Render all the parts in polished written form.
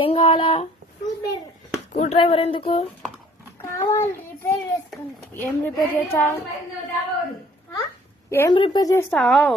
ఏం కావాలా? Screw driver ఎందుకు? ఏం రిపేర్ చేస్తావు? ఏం రిపేర్ చేస్తావు?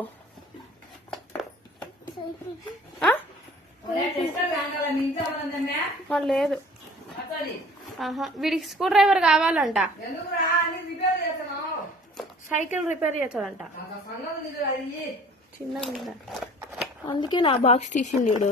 లేదు. వీడికి స్క్రూ డ్రైవర్ కావాలంట. సైకిల్ రిపేర్ చేస్తాడంట. చిన్నది అందుకే నా బాక్స్ తీసింది వీడు.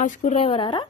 ఆ స్క్రూ డ్రైవరా?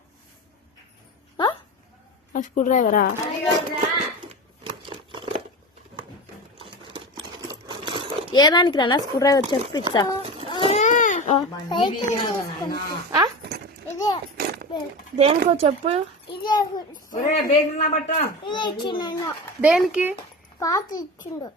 ఆ స్క్రూ డ్రైవరా? ఏ దానికి రానా స్క్రూ డ్రైవర్ చెప్పు ఇచ్చా. దేనికో చెప్పు. దేనికి?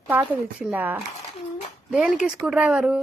పాతది ఇచ్చిండా? దేనికి స్క్రూ డ్రైవరు?